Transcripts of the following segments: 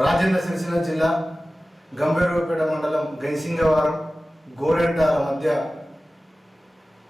రాజన్న సిరిసిల్ల జిల్లా గంభీరపేట మండలం గైసింగవరం గోరెంటాల మధ్య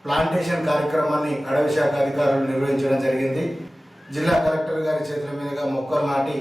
ప్లాంటేషన్ కార్యక్రమాన్ని అడవి శాఖ అధికారులు నిర్వహించడం జరిగింది. జిల్లా కలెక్టర్ గారి చేతుల మీదుగా మొక్కలు నాటి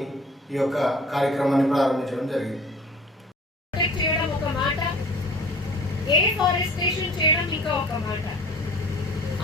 ఈ యొక్క కార్యక్రమాన్ని ప్రారంభించడం జరిగింది.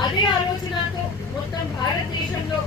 అదే ఆలోచనతో మొత్తం భారతదేశంలో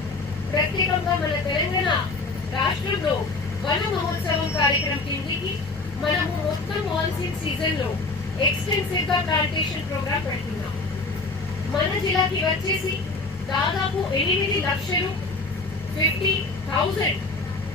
ప్రత్యేకంగా మన తెలంగాణ రాష్ట్రంలో వన మహోత్సవం కార్యక్రమం కిందికి మనము మొత్తం మాన్సూన్ సీజన్ లో ఎక్స్టెన్సివ్ గా ప్లాంటేషన్ ప్రోగ్రామ్ పెడుతున్నాం. మన జిల్లాకి వచ్చేసి దాదాపు 8,50,000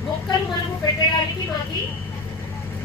మొక్కలు మనము పెట్టడానికి మాకి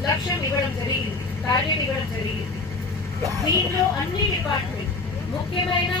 లక్ష్యం ఇవ్వడం జరిగింది, టార్గెట్ ఇవ్వడం జరిగింది. దీంట్లో అన్ని డిపార్ట్మెంట్, ముఖ్యమైన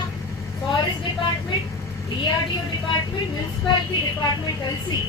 forest department, DRDO department, municipality department కలిసి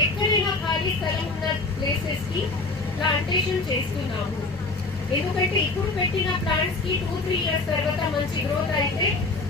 ఎక్కడైనా ఖాళీ స్థలం ఉన్న ప్లేసెస్ కి ప్లాంటేషన్ చేస్తున్నాము. ఎందుకంటే ఇప్పుడు పెట్టిన ప్లాంట్స్ కి 2-3 ఇయర్స్ తర్వాత మంచి గ్రోత్ అయితే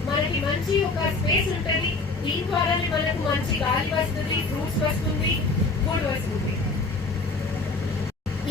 మనకి మంచి ఒక స్పేస్ ఉంటుంది. దీని ద్వారానే మనకు మంచి గాలి వస్తుంది, ఫ్రూట్స్ వస్తుంది, ఫుడ్ వస్తుంది.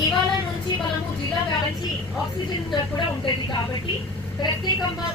ఇవాళ నుంచి మనము జిల్లా వ్యాపించి ఆక్సిజన్ కూడా ఉంటుంది. కాబట్టి ప్రత్యేకంగా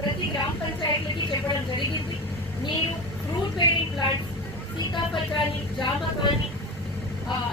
ప్రతి గ్రామ పంచాయతీలకి చెప్పడం జరిగింది, మీరు ఫ్రూట్ బేరింగ్ ప్లాంట్స్ సీతాఫల్ కానీ, జామ కానీ,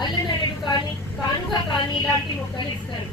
అల్లనరెడు కానీ, కానుగ కానీ ఇలాంటి మొక్కలు ఇస్తారు.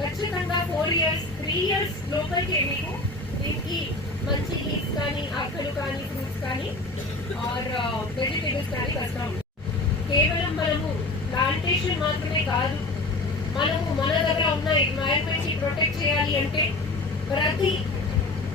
ఖచ్చితంగా 4 ఇయర్స్ 3 ఇయర్స్ లోపలికే మీకు దీనికి మంచి లీవ్స్ కానీ, ఆకులు కానీ, ఫ్రూట్స్ కానీ ఆర్ వెజిటేబుల్స్ కానీ వస్తాం. కేవలం మనము ప్లాంటేషన్ మాత్రమే కాదు, మనము మన దగ్గర ఉన్న ఎన్వైరన్మెంట్ ని ప్రొటెక్ట్ చేయాలి అంటే ప్రతి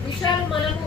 విషయాలు మనము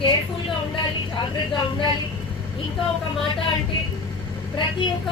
కేర్ఫుల్ గా ఉండాలి, జాగ్రత్తగా ఉండాలి. ఇంకా ఒక మాట అంటే ప్రతి ఒక్క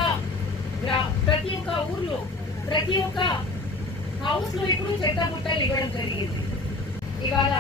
ఊర్లో, ప్రతి ఒక్క హౌస్ లో ఇప్పుడు చెత్త బుట్టలు ఇవ్వడం జరిగింది. ఇవాళ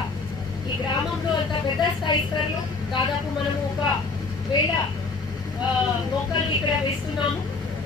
ఈ గ్రామంలో అంత పెద్ద స్థాయి స్థాయిలో దాదాపు మనము 1,000 మొక్కలు ఇక్కడ వేస్తున్నాము.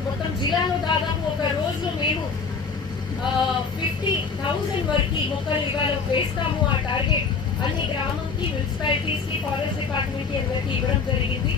మొత్తం జిల్లాలో దాదాపు ఒక రోజులో మేము 50,000 వరకు మొక్కలు ఇవాళ వేస్తాము. ఆ టార్గెట్ అన్ని గ్రామంకి, మున్సిపాలిటీస్ కి, ఫారెస్ట్ డిపార్ట్మెంట్ కి అందరికి ఇవ్వడం జరిగింది.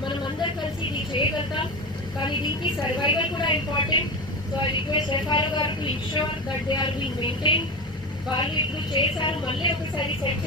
మనం అందరు కలిసి ఇది చేయగలుగుతాం. కానీ దీనికి సర్వైవల్ కూడా important. So I request FRO గారు to ensure that they are being maintain. వాళ్ళు ఇప్పుడు చేశారు, మళ్ళీ ఒకసారి సెట్